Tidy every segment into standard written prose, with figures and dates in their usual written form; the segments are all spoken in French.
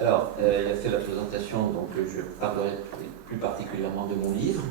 Alors, il a fait la présentation, donc je parlerai plus particulièrement de mon livre.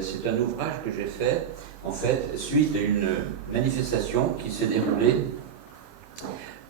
C'est un ouvrage que j'ai fait, en fait, suite à une manifestation qui s'est déroulée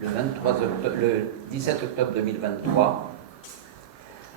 le 17 octobre 2023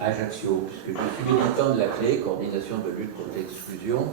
à Ajaccio, puisque je suis militant de la CLÉ, Coordination de lutte contre l'exclusion,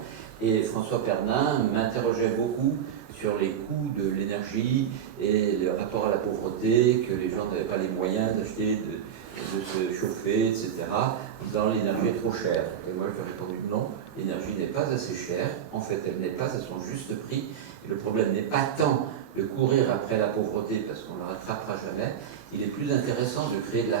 et François Pernin m'interrogeait beaucoup sur les coûts de l'énergie et le rapport à la pauvreté, que les gens n'avaient pas les moyens d'acheter, de se chauffer, etc., en disant l'énergie est trop chère. Et moi je lui ai répondu non, l'énergie n'est pas assez chère, en fait elle n'est pas à son juste prix, et le problème n'est pas tant de courir après la pauvreté parce qu'on ne la rattrapera jamais, il est plus intéressant de créer de la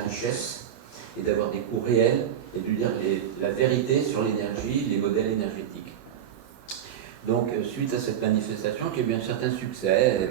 richesse et d'avoir des coûts réels et de dire la vérité sur l'énergie, les modèles énergétiques. Donc, suite à cette manifestation, qui a eu un certain succès,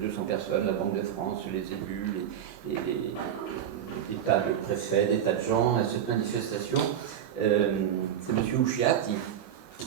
200 personnes, la Banque de France, les élus, des tas de préfets, des tas de gens, à cette manifestation, c'est M. Ouchiat,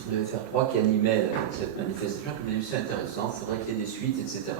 de FR3 qui animait cette manifestation, qui m'a dit c'est intéressant, il faudrait qu'il y ait des suites, etc.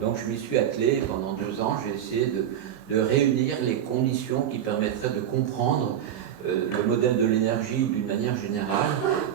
Donc je m'y suis attelé pendant 2 ans, j'ai essayé de réunir les conditions qui permettraient de comprendre le modèle de l'énergie d'une manière générale,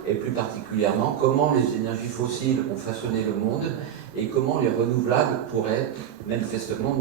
et plus particulièrement comment les énergies fossiles ont façonné le monde et comment les renouvelables pourraient manifestement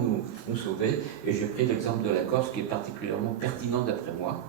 nous sauver. Et j'ai pris l'exemple de la Corse qui est particulièrement pertinent d'après moi.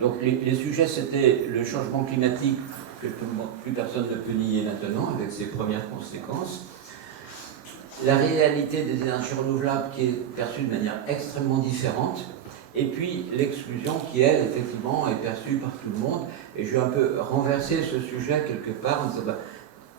Donc les sujets, c'était le changement climatique, que plus personne ne peut nier maintenant, avec ses premières conséquences. La réalité des énergies renouvelables qui est perçue de manière extrêmement différente. Et puis l'exclusion qui, elle, effectivement, est perçue par tout le monde. Et je vais un peu renverser ce sujet quelque part en disant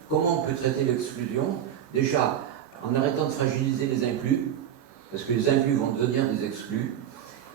comment on peut traiter l'exclusion? Déjà, en arrêtant de fragiliser les inclus, parce que les inclus vont devenir des exclus.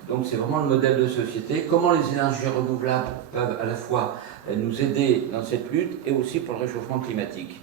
Donc c'est vraiment le modèle de société. Comment les énergies renouvelables peuvent à la fois nous aider dans cette lutte et aussi pour le réchauffement climatique.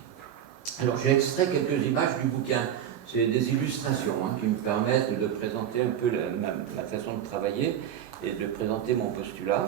Alors j'ai extrait quelques images du bouquin. C'est des illustrations qui me permettent de présenter un peu ma façon de travailler et de présenter mon postulat.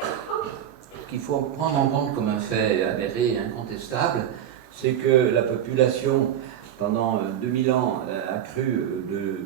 Ce qu'il faut prendre en compte comme un fait avéré et incontestable, c'est que la population, pendant 2000 ans, a cru de,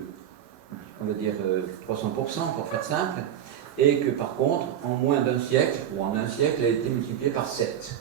on va dire, 300% pour faire simple, et que par contre, en moins d'un siècle, ou en un siècle, elle a été multipliée par 7.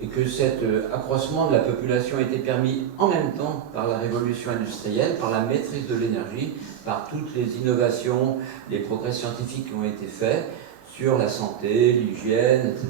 Et que cet accroissement de la population a été permis en même temps par la révolution industrielle, par la maîtrise de l'énergie, par toutes les innovations, les progrès scientifiques qui ont été faits sur la santé, l'hygiène, etc.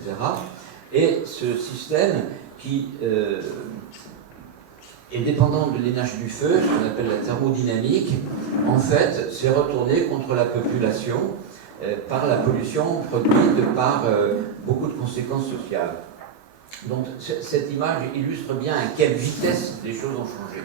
Et ce système qui est dépendant de l'énergie du feu, ce qu'on appelle la thermodynamique, en fait, s'est retourné contre la population par la pollution produite par beaucoup de conséquences sociales. Donc cette image illustre bien à quelle vitesse les choses ont changé.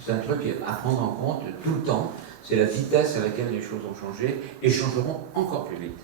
C'est un truc à prendre en compte tout le temps, c'est la vitesse à laquelle les choses ont changé et changeront encore plus vite.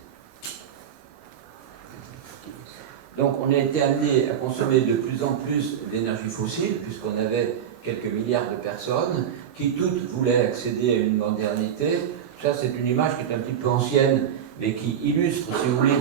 Donc on a été amené à consommer de plus en plus d'énergie fossile, puisqu'on avait quelques milliards de personnes qui toutes voulaient accéder à une modernité. Ça c'est une image qui est un petit peu ancienne, mais qui illustre, si vous voulez,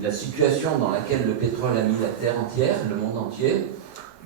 la situation dans laquelle le pétrole a mis la Terre entière, le monde entier,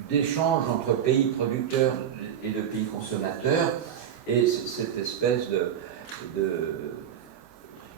d'échanges entre pays producteurs et de pays consommateurs, et cette espèce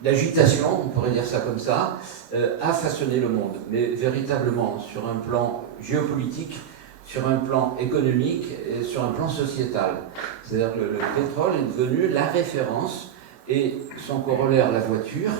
d'agitation, on pourrait dire ça comme ça, a façonné le monde, mais véritablement sur un plan géopolitique, sur un plan économique et sur un plan sociétal. C'est-à-dire que le pétrole est devenu la référence et son corollaire, la voiture.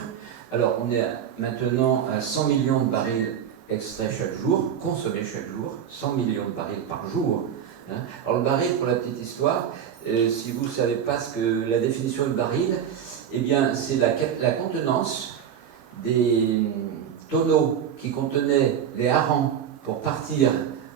Alors on est maintenant à 100 millions de barils extraits chaque jour, consommés chaque jour, 100 millions de barils par jour. Alors le baril, pour la petite histoire, si vous ne savez pas ce que la définition de baril, eh bien c'est la contenance des tonneaux qui contenaient les harengs pour partir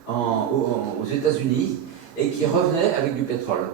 aux États-Unis et qui revenaient avec du pétrole.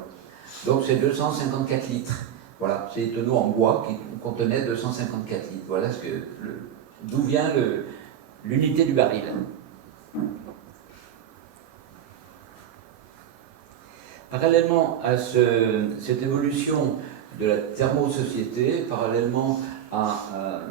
Donc c'est 254 litres. Voilà, c'est des tonneaux en bois qui contenaient 254 litres. Voilà d'où vient l'unité du baril. Parallèlement à cette évolution de la thermosociété, parallèlement à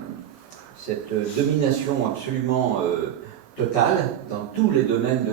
cette domination absolument totale dans tous les domaines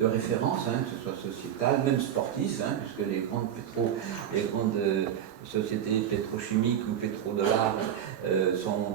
de référence, hein, que ce soit sociétal, même sportif, hein, puisque les grandes sociétés pétrochimiques ou pétrodollars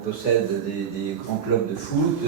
possèdent des grands clubs de foot,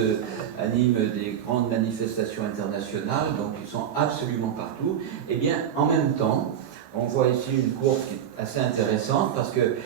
animent des grandes manifestations internationales, donc ils sont absolument partout. Et bien, en même temps, on voit ici une courbe qui est assez intéressante parce que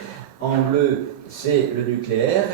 en bleu, c'est le nucléaire,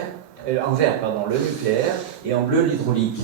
en vert, pardon, le nucléaire, et en bleu, l'hydraulique.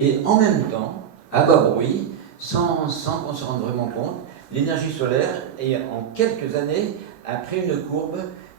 Et en même temps, à bas bruit, sans qu'on se rende vraiment compte, l'énergie solaire, et en quelques années, a pris une courbe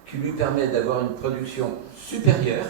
qui lui permet d'avoir une production supérieure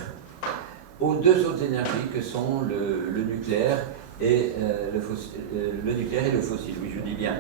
aux deux autres énergies que sont le nucléaire et le fossile. Oui, je dis bien.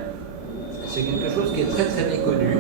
C'est quelque chose qui est très très méconnu,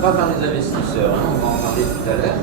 pas par les investisseurs, hein, on va en parler tout à l'heure.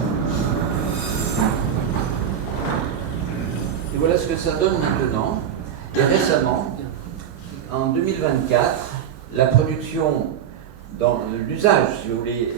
Et voilà ce que ça donne maintenant. Et récemment, en 2024, la production, dans l'usage, si vous voulez,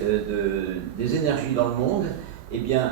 des énergies dans le monde, eh bien,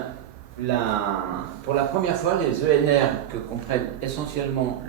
pour la première fois, les ENR, que comprennent essentiellement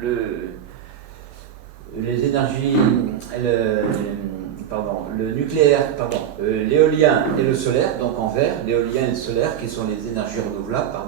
les énergies, le nucléaire, l'éolien et le solaire, donc en vert, l'éolien et le solaire, qui sont les énergies renouvelables,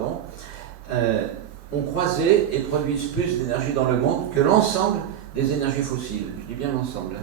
ont croisé et produisent plus d'énergie dans le monde que l'ensemble des énergies fossiles. Je dis bien l'ensemble.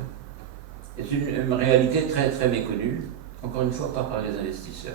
C'est une réalité très très méconnue, encore une fois pas par les investisseurs.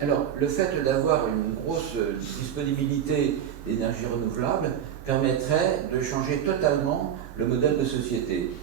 Alors, le fait d'avoir une grosse disponibilité d'énergie renouvelable permettrait de changer totalement le modèle de société.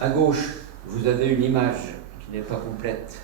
À gauche, vous avez une image qui n'est pas complète.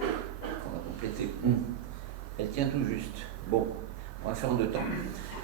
On va compléter. Elle tient tout juste. Bon, on va faire en deux temps.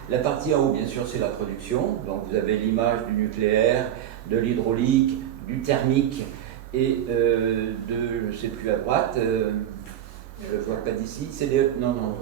La partie en haut, bien sûr, c'est la production. Donc, vous avez l'image du nucléaire, de l'hydraulique, du thermique et je ne sais plus à droite, je ne vois pas d'ici, c'est les... Non.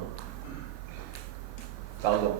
Pardon,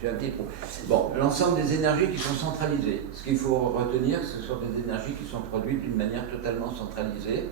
j'ai un petit trou. Bon, l'ensemble des énergies qui sont centralisées. Ce qu'il faut retenir, ce sont des énergies qui sont produites d'une manière totalement centralisée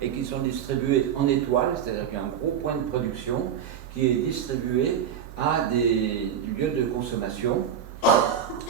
et qui sont distribuées en étoiles, c'est-à-dire qu'il y a un gros point de production qui est distribué à des lieux de consommation.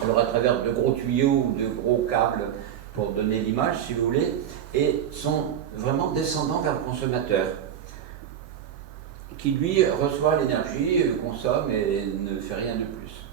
Alors à travers de gros tuyaux ou de gros câbles, pour donner l'image, si vous voulez, et sont vraiment descendants vers le consommateur, qui lui reçoit l'énergie, consomme et ne fait rien de plus.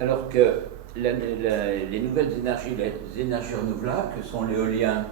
Alors que les nouvelles énergies, les énergies renouvelables, que sont l'éolien,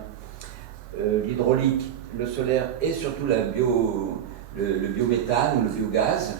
l'hydraulique, le solaire et surtout le biométhane ou le biogaz,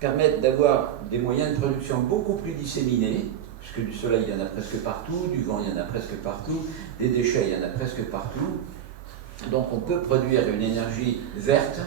permettent d'avoir des moyens de production beaucoup plus disséminés, puisque du soleil il y en a presque partout, du vent il y en a presque partout, des déchets il y en a presque partout. Donc on peut produire une énergie verte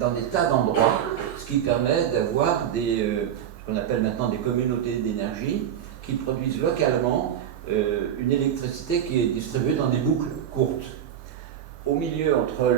dans des tas d'endroits, ce qui permet d'avoir ce qu'on appelle maintenant des communautés d'énergie qui produisent localement une électricité qui est distribuée dans des boucles courtes. Au milieu, entre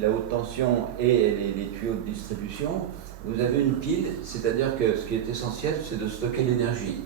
la haute tension et les tuyaux de distribution, vous avez une pile, c'est-à-dire que ce qui est essentiel, c'est de stocker l'énergie.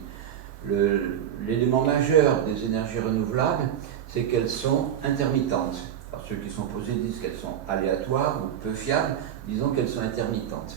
L'élément majeur des énergies renouvelables, c'est qu'elles sont intermittentes. Alors ceux qui sont posés disent qu'elles sont aléatoires ou peu fiables, disons qu'elles sont intermittentes.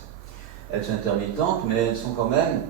Elles sont intermittentes, mais elles sont quand même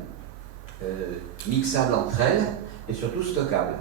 mixables entre elles et surtout stockables.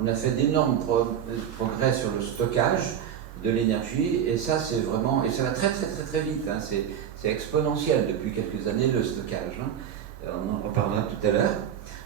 On a fait d'énormes progrès sur le stockage de l'énergie et ça c'est vraiment, et ça va très très très très vite, hein, c'est exponentiel depuis quelques années le stockage, hein. On en reparlera tout à l'heure.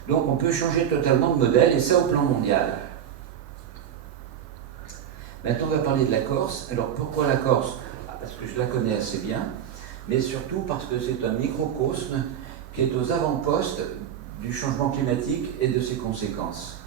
Donc on peut changer totalement de modèle et ça au plan mondial. Maintenant on va parler de la Corse. Alors pourquoi la Corse? Parce que je la connais assez bien, mais surtout parce que c'est un microcosme qui est aux avant-postes du changement climatique et de ses conséquences.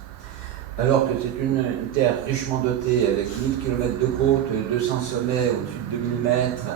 Alors que c'est une terre richement dotée avec 1000 km de côte, 200 sommets au-dessus de 2000 mètres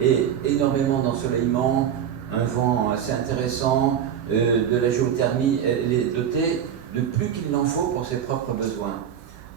et énormément d'ensoleillement, un vent assez intéressant, de la géothermie, elle est dotée de plus qu'il n'en faut pour ses propres besoins.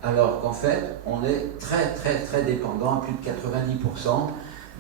Alors qu'en fait, on est très très très dépendant, à plus de 90%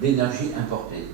d'énergie importée.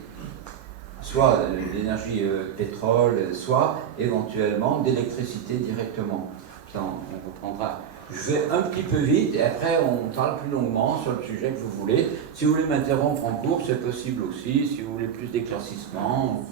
Soit d'énergie pétrole, soit éventuellement d'électricité directement. Ça, on reprendra. Je vais un petit peu vite et après on parle plus longuement sur le sujet que vous voulez. Si vous voulez m'interrompre en cours, c'est possible aussi. Si vous voulez plus d'éclaircissement,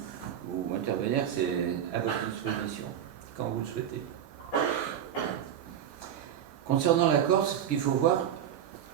ou intervenir, c'est à votre disposition, quand vous le souhaitez. Concernant la Corse, ce qu'il faut voir,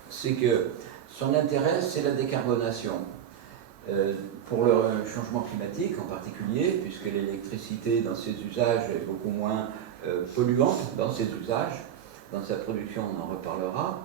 c'est que son intérêt, c'est la décarbonation. Pour le changement climatique en particulier, puisque l'électricité dans ses usages est beaucoup moins polluante dans ses usages, dans sa production on en reparlera,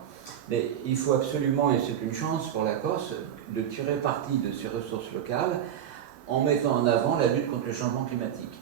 mais il faut absolument, et c'est une chance pour la Corse, de tirer parti de ses ressources locales en mettant en avant la lutte contre le changement climatique.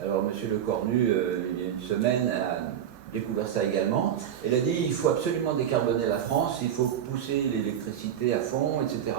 Alors M. Le Cornu, il y a une semaine, a découvert ça également. Elle a dit il faut absolument décarboner la France, il faut pousser l'électricité à fond, etc.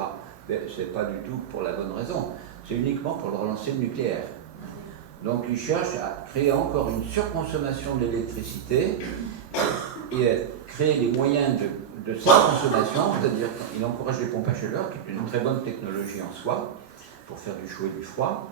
Mais ce n'est pas du tout pour la bonne raison, c'est uniquement pour relancer le nucléaire. Donc il cherche à créer encore une surconsommation de l'électricité et à créer les moyens de cette consommation, c'est-à-dire qu'il encourage les pompes à chaleur, qui est une très bonne technologie en soi, pour faire du chaud et du froid.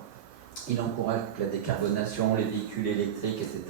Il encourage la décarbonation, les véhicules électriques, etc.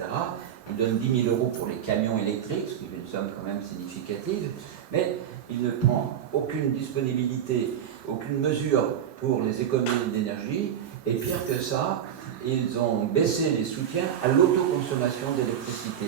Il donne 10 000 € pour les camions électriques, ce qui est une somme quand même significative, mais il ne prend aucune disponibilité, aucune mesure pour les économies d'énergie, et pire que ça, ils ont baissé les soutiens à l'autoconsommation d'électricité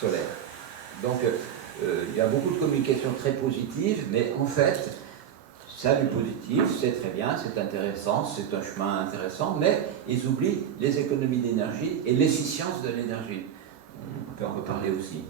solaire. Donc il y a beaucoup de communication très positive, mais en fait, ça a du positif, c'est très bien, c'est intéressant, c'est un chemin intéressant, mais ils oublient les économies d'énergie et l'efficience de l'énergie. On peut en reparler aussi.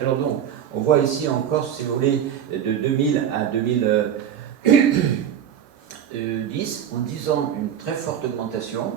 Alors donc, on voit ici en Corse, si vous voulez, de 2000 à 2010, en 10 ans, une très forte augmentation,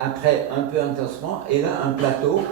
après un peu intensement, et là un plateau,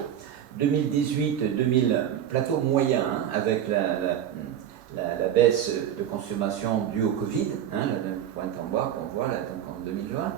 2018-2000, plateau moyen, hein, avec la baisse de consommation due au Covid, hein, la pointe en bas qu'on voit là, donc en 2020,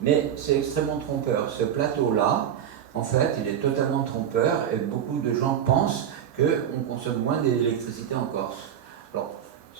mais c'est extrêmement trompeur. Ce plateau-là, en fait, il est totalement trompeur et beaucoup de gens pensent qu'on consomme moins d'électricité en Corse. Alors,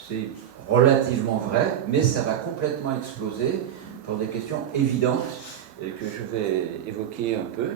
c'est relativement vrai, mais ça va complètement exploser pour des questions évidentes que je vais évoquer un peu.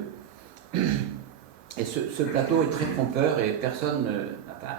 Et ce plateau est très trompeur et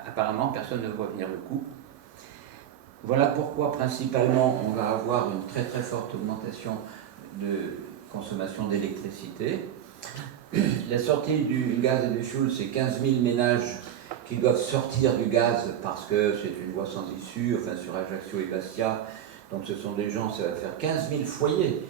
apparemment personne ne voit venir le coup. Voilà pourquoi principalement on va avoir une très très forte augmentation de consommation d'électricité. La sortie du gaz et du fioul, c'est 15 000 ménages qui doivent sortir du gaz parce que c'est une voie sans issue, enfin sur Ajaccio et Bastia, donc ce sont des gens, ça va faire 15 000 foyers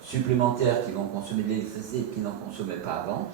supplémentaires qui vont consommer de l'électricité qui n'en consommaient pas avant.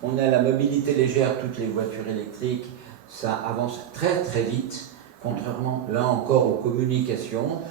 On a la mobilité légère, toutes les voitures électriques, ça avance très très vite, contrairement là encore aux communications.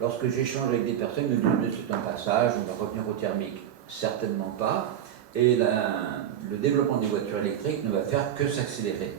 Lorsque j'échange avec des personnes, ils me disent c'est un passage, on va revenir au thermique. Certainement pas. Et le développement des voitures électriques ne va faire que s'accélérer.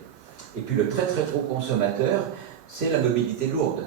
Et puis le très très gros consommateur, c'est la mobilité lourde.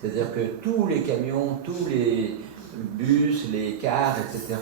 C'est-à-dire que tous les camions, tous les bus, les cars, etc.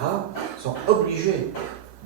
sont obligés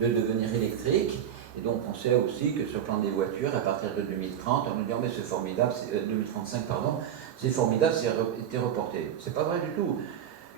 de devenir électriques. Et donc on sait aussi que sur le plan des voitures, à partir de 2030, on nous dit oh, mais c'est formidable, 2035 pardon, c'est formidable, c'est été reporté. C'est pas vrai du tout.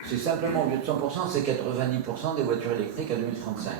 C'est simplement au lieu de 100%, c'est 90% des voitures électriques à 2035.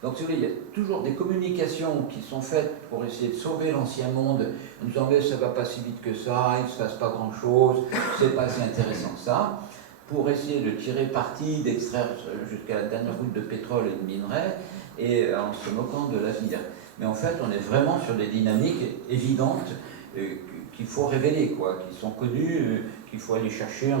Donc si vous voulez, il y a toujours des communications qui sont faites pour essayer de sauver l'ancien monde, en disant mais ça ne va pas si vite que ça, il ne se passe pas grand chose, c'est pas si intéressant que ça, pour essayer de tirer parti, d'extraire jusqu'à la dernière goutte de pétrole et de minerais, et en se moquant de l'avenir. Mais en fait, on est vraiment sur des dynamiques évidentes qu'il faut révéler, quoi, qui sont connues, qu'il faut aller chercher en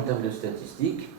termes de statistiques.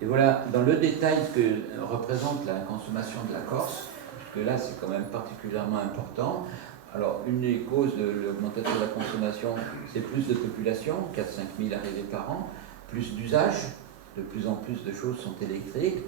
Et voilà, dans le détail que représente la consommation de la Corse, parce que là c'est quand même particulièrement important. Alors, une des causes de l'augmentation de la consommation, c'est plus de population, 4-5 000 arrivées par an, plus d'usage, de plus en plus de choses sont électriques,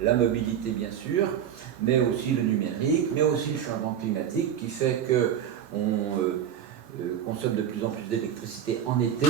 la mobilité bien sûr, mais aussi le numérique, mais aussi le changement climatique qui fait qu'on consomme de plus en plus d'électricité en été.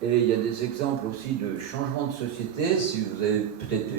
Et il y a des exemples aussi de changement de société. Si vous avez peut-être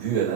vu à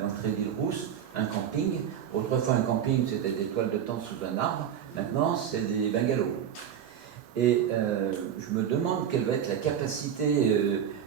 l'entrée d'Île-Rousse, un camping. Autrefois, un camping, c'était des toiles de tente sous un arbre. Maintenant, c'est des bungalows. Et je me demande quelle va être la capacité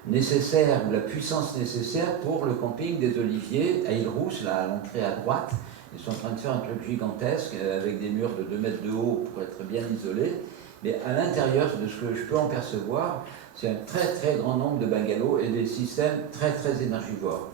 nécessaire ou la puissance nécessaire pour le camping des Oliviers à Île-Rousse, là à l'entrée à droite. Ils sont en train de faire un truc gigantesque avec des murs de 2 mètres de haut pour être bien isolés. Mais à l'intérieur de ce que je peux en percevoir, c'est un très très grand nombre de bungalows et des systèmes très très énergivores.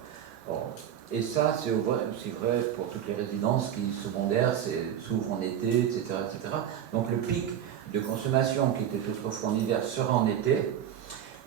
Bon, et ça, c'est aussi vrai pour toutes les résidences qui secondaires s'ouvrent en été, etc., etc. Donc le pic de consommation qui était autrefois en hiver sera en été.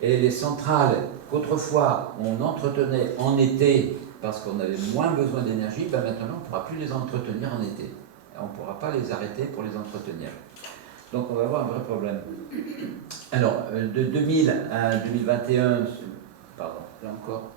Et les centrales qu'autrefois on entretenait en été parce qu'on avait moins besoin d'énergie, ben maintenant on ne pourra plus les entretenir en été. On ne pourra pas les arrêter pour les entretenir. Donc on va avoir un vrai problème. Alors, de 2000 à 2021, pardon, là encore,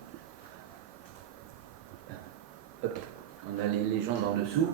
hop, on a les légendes en dessous,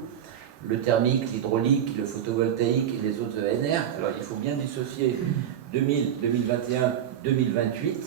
le thermique, l'hydraulique, le photovoltaïque et les autres ENR. Alors il faut bien dissocier 2000, 2021, 2028.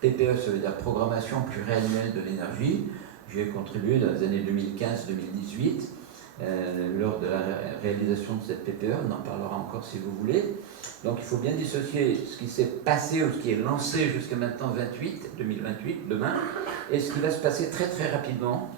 PPE, ça veut dire programmation pluriannuelle de l'énergie. J'ai contribué dans les années 2015-2018 lors de la réalisation de cette PPE. On en parlera encore si vous voulez. Donc il faut bien dissocier ce qui s'est passé ou ce qui est lancé jusqu'à maintenant 2028, demain, et ce qui va se passer très très rapidement.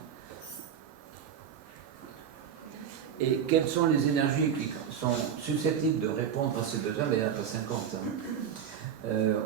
Et quelles sont les énergies qui sont susceptibles de répondre à ces besoins? Ben, il n'y en a pas 50.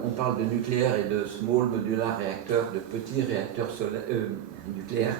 On parle de nucléaire et de small modular réacteurs, de petits réacteurs nucléaires,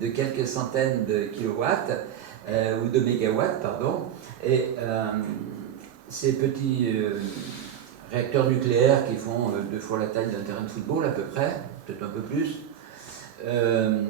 de quelques centaines de kilowatts ou de mégawatts, Et ces petits réacteurs nucléaires qui font 2 fois la taille d'un terrain de football à peu près, peut-être un peu plus, ne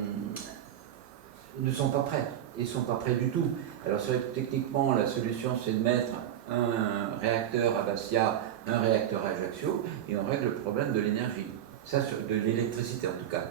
sont pas prêts. Ils ne sont pas prêts du tout. Alors techniquement, la solution, c'est de mettre un réacteur à Bastia, un réacteur à Ajaccio, et on règle le problème de l'énergie. Ça, de l'électricité en tout cas,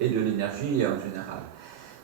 et de l'énergie en général.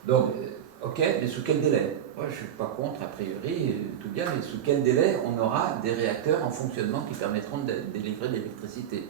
Donc, ok, mais sous quel délai? Moi, je ne suis pas contre, a priori, tout bien, mais sous quel délai on aura des réacteurs en fonctionnement qui permettront de délivrer de l'électricité?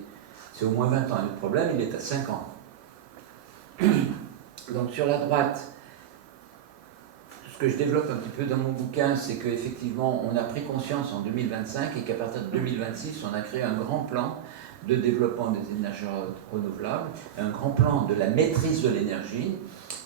C'est au moins 20 ans. Le problème, il est à 5 ans. Donc, sur la droite, ce que je développe un petit peu dans mon bouquin, c'est qu'effectivement, on a pris conscience en 2025 et qu'à partir de 2026, on a créé un grand plan de développement des énergies renouvelables, un grand plan de la maîtrise de l'énergie,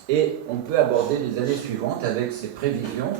et on peut aborder les années suivantes avec ces prévisions,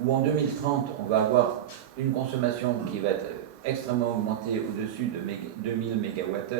où en 2030, on va avoir une consommation qui va être extrêmement augmentée au-dessus de 2000 mégawatts,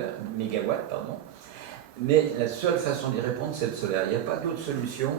mais la seule façon d'y répondre, c'est le solaire. Il n'y a pas d'autre solution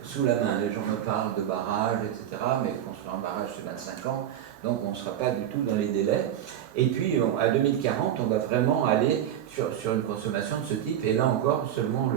sous la main. Les gens me parlent de barrages, etc., mais construire un barrage, c'est 25 ans, donc on ne sera pas du tout dans les délais. Et puis, à 2040, on va vraiment aller sur une consommation de ce type, et là encore, seulement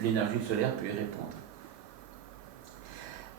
l'énergie solaire peut y répondre.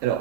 Alors,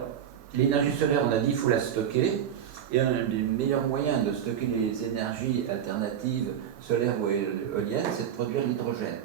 l'énergie solaire, on a dit, il faut la stocker, et un des meilleurs moyens de stocker les énergies alternatives, solaires ou éoliennes, c'est de produire l'hydrogène.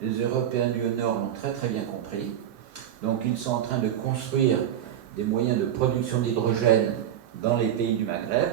Les Européens du Nord l'ont très très bien compris. Donc ils sont en train de construire des moyens de production d'hydrogène dans les pays du Maghreb.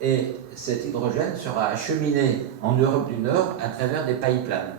Et cet hydrogène sera acheminé en Europe du Nord à travers des pipelines.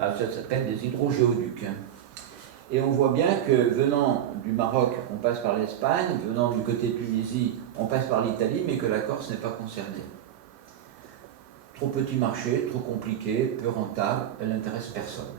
Alors, ça s'appelle des hydrogéoducs. Et on voit bien que venant du Maroc, on passe par l'Espagne, venant du côté de Tunisie, on passe par l'Italie, mais que la Corse n'est pas concernée. Trop petit marché, trop compliqué, peu rentable, elle n'intéresse personne.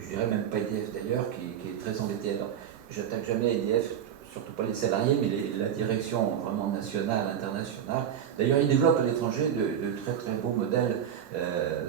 Je dirais même pas EDF d'ailleurs, qui est très embêté. Alors, j'attaque jamais EDF, surtout pas les salariés, mais la direction vraiment nationale, internationale. D'ailleurs, ils développent à l'étranger de très très beaux modèles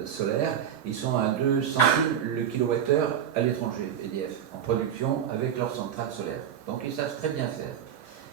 solaires. Ils sont à 2 centimes le kilowattheure à l'étranger, EDF, en production avec leurs centrales solaires. Donc ils savent très bien faire.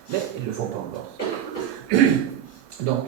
Mais ils ne le font pas en Corse. Donc,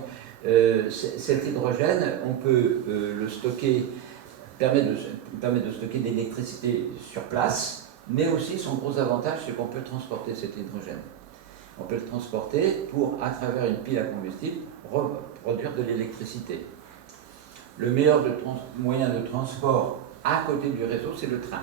cet hydrogène, on peut le stocker, permet de stocker de l'électricité sur place, mais aussi son gros avantage, c'est qu'on peut transporter cet hydrogène. On peut le transporter pour, à travers une pile à combustible, produire de l'électricité. Le meilleur moyen de transport à côté du réseau, c'est le train.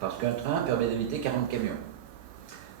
Parce qu'un train permet d'éviter 40 camions.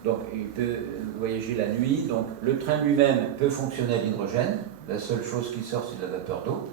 Donc il peut voyager la nuit, donc le train lui-même peut fonctionner à l'hydrogène. La seule chose qui sort, c'est de la vapeur d'eau.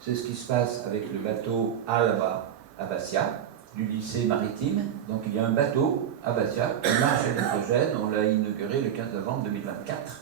C'est ce qui se passe avec le bateau Alba à Bastia, du lycée maritime. Donc il y a un bateau à Bastia qui marche à l'hydrogène. On l'a inauguré le 15 novembre 2024.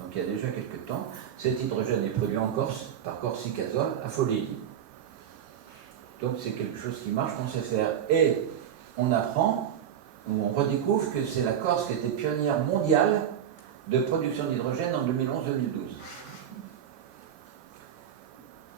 Donc il y a déjà quelques temps. Cet hydrogène est produit en Corse par Corsicazole à Folélie. Donc c'est quelque chose qui marche, qu'on sait faire. Et on apprend, ou on redécouvre que c'est la Corse qui était pionnière mondiale de production d'hydrogène en 2011-2012.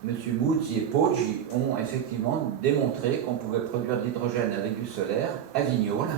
M. Muzzi et Poggi ont effectivement démontré qu'on pouvait produire de l'hydrogène avec du solaire à Vignoles.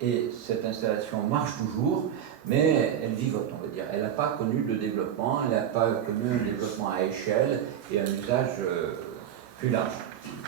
Et cette installation marche toujours, mais elle vivote, on va dire. Elle n'a pas connu de développement, elle n'a pas connu un développement à échelle et un usage plus large.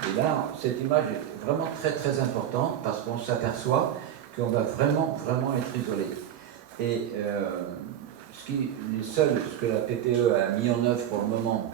Et là, cette image est vraiment très très importante parce qu'on s'aperçoit qu'on va vraiment être isolé. Et ce que la PPE a mis en œuvre pour le moment,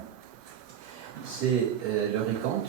c'est le RICANT.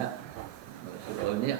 Ah, ça va revenir.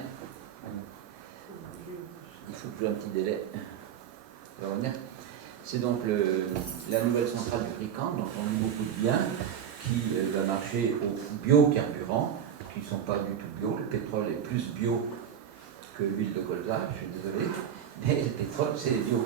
Il faut toujours un petit délai. Ça va revenir. C'est donc la nouvelle centrale du RICANT, dont on dit beaucoup de bien, qui va marcher aux biocarburants, qui ne sont pas du tout bio. Le pétrole est plus bio que l'huile de colza, je suis désolé, mais le pétrole, c'est bio.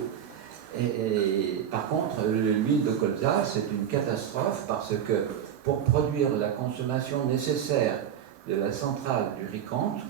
Et par contre, l'huile de colza, c'est une catastrophe parce que pour produire la consommation nécessaire de la centrale du RICANT,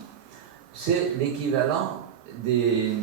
c'est l'équivalent des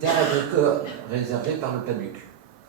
terres agricoles réservées par le PADUC,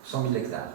100 000 hectares.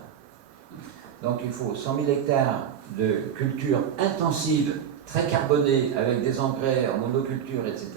Donc il faut 100 000 hectares de culture intensive, très carbonée, avec des engrais en monoculture, etc.,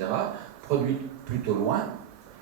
produites plutôt loin.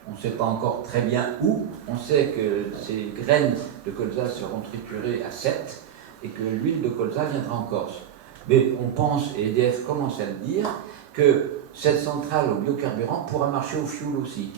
On ne sait pas encore très bien où. On sait que ces graines de colza seront triturées à 7 et que l'huile de colza viendra en Corse. Mais on pense, et EDF commence à le dire, que cette centrale au biocarburant pourra marcher au fioul aussi.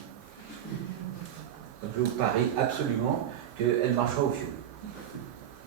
Donc je vous parie absolument qu'elle marchera au fioul.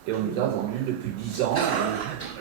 Et on nous a vendu depuis 10 ans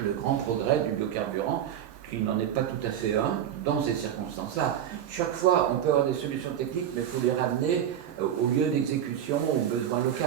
le grand progrès du biocarburant, qui n'en est pas tout à fait un dans ces circonstances-là. Chaque fois, on peut avoir des solutions techniques, mais il faut les ramener au lieu d'exécution, aux besoins locaux.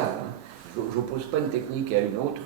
Je n'oppose pas une technique à une autre,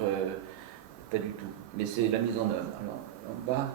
pas du tout. Mais c'est la mise en œuvre. Alors, en bas,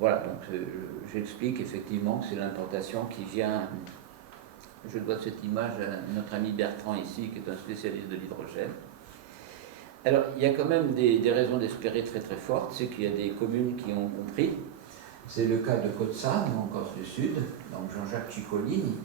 voilà, donc j'explique effectivement que c'est l'implantation qui vient. Je dois cette image à notre ami Bertrand ici, qui est un spécialiste de l'hydrogène. Alors, il y a quand même des raisons d'espérer très très fortes, c'est qu'il y a des communes qui ont compris. C'est le cas de Cozzano, en Corse du Sud, donc Jean-Jacques Ciccolini,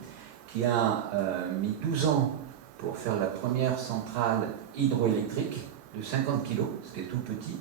qui a mis 12 ans pour faire la première centrale hydroélectrique de 50 kg, ce qui est tout petit.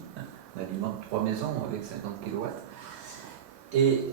On alimente 3 maisons avec 50 kW. Et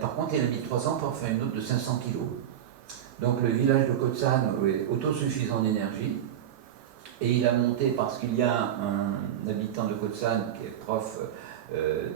par contre, il a mis 3 ans pour faire une autre de 500 kg. Donc le village de Cozzano est autosuffisant en énergie. Et il a monté, parce qu'il y a un habitant de Cozzano qui est prof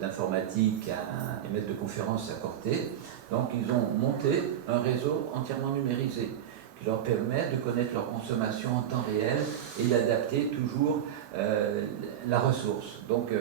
d'informatique et maître de conférence à Corté, donc ils ont monté un réseau entièrement numérisé qui leur permet de connaître leur consommation en temps réel et d'adapter toujours la ressource. Donc,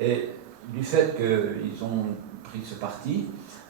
et du fait qu'ils ont pris ce parti,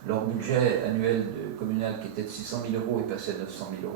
leur budget annuel communal qui était de 600 000 € est passé à 900 000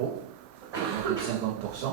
€, de 50%.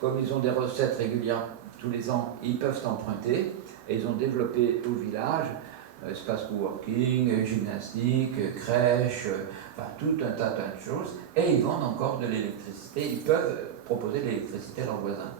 Comme ils ont des recettes régulières tous les ans, ils peuvent emprunter. Et ils ont développé au village espace coworking, gymnastique, crèche, enfin tout un tas de choses. Et ils vendent encore de l'électricité. Ils peuvent proposer de l'électricité à leurs voisins.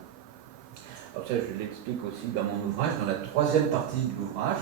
Alors ça, je l'explique aussi dans mon ouvrage, dans la 3e partie de l'ouvrage,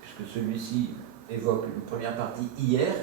puisque celui-ci évoque une première partie hier,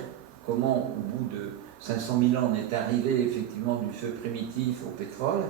comment au bout de 500 000 ans on est arrivé effectivement du feu primitif au pétrole.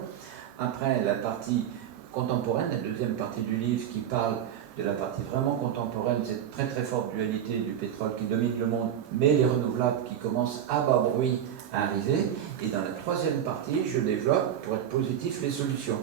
Après, la partie contemporaine, la 2e partie du livre qui parle de la partie vraiment contemporaine, cette très très forte dualité du pétrole qui domine le monde, mais les renouvelables qui commencent à bas bruit à arriver. Et dans la 3e partie, je développe, pour être positif, les solutions.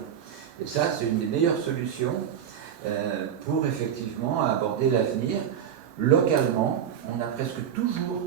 Et ça, c'est une des meilleures solutions pour effectivement aborder l'avenir. Localement, on a presque toujours,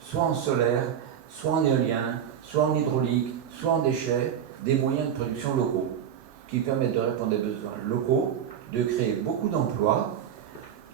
soit en solaire, soit en éolien, soit en hydraulique, soit en déchets, des moyens de production locaux qui permettent de répondre aux besoins locaux, de créer beaucoup d'emplois,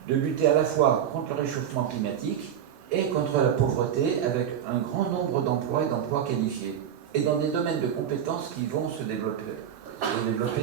de lutter à la fois contre le réchauffement climatique et contre la pauvreté avec un grand nombre d'emplois et d'emplois qualifiés, et dans des domaines de compétences qui vont se développer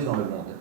dans le monde.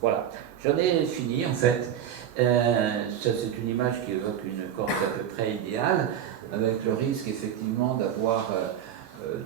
Voilà, j'en ai fini en fait. Ça, c'est une image qui évoque une Corse à peu près idéale, avec le risque effectivement d'avoir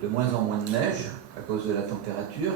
de moins en moins de neige à cause de la température,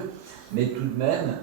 mais tout de même,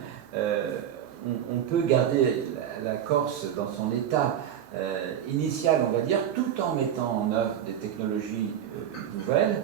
on peut garder la Corse dans son état initial, on va dire, tout en mettant en œuvre des technologies nouvelles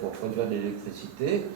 pour produire de l'électricité,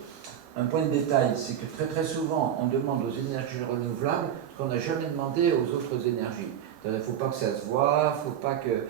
un point de détail, c'est que très souvent, on demande aux énergies renouvelables ce qu'on n'a jamais demandé aux autres énergies. Il ne faut pas que ça se voit, il ne faut pas que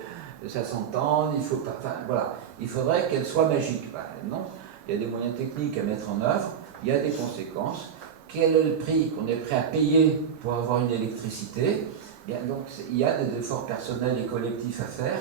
ça s'entende, il faut pas, enfin, voilà, il faudrait qu'elle soit magique. Ben, non, il y a des moyens techniques à mettre en œuvre, il y a des conséquences. Quel est le prix qu'on est prêt à payer pour avoir une électricité? Bien, donc, il y a des efforts personnels et collectifs à faire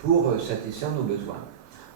pour satisfaire nos besoins.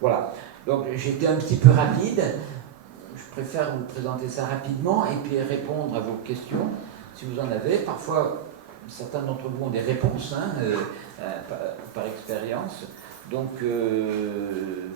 Voilà, donc j'étais un petit peu rapide, je préfère vous présenter ça rapidement et puis répondre à vos questions, si vous en avez. Parfois, certains d'entre vous ont des réponses, hein, par expérience. Donc,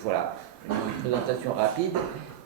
voilà, une présentation rapide,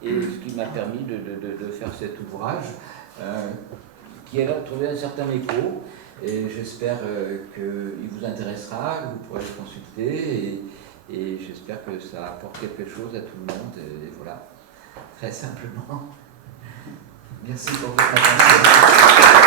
et ce qui m'a permis de faire cet ouvrage, qui a trouvé un certain écho, et j'espère qu'il vous intéressera, que vous pourrez le consulter, et j'espère que ça apporte quelque chose à tout le monde, et voilà, très simplement. Merci pour votre attention.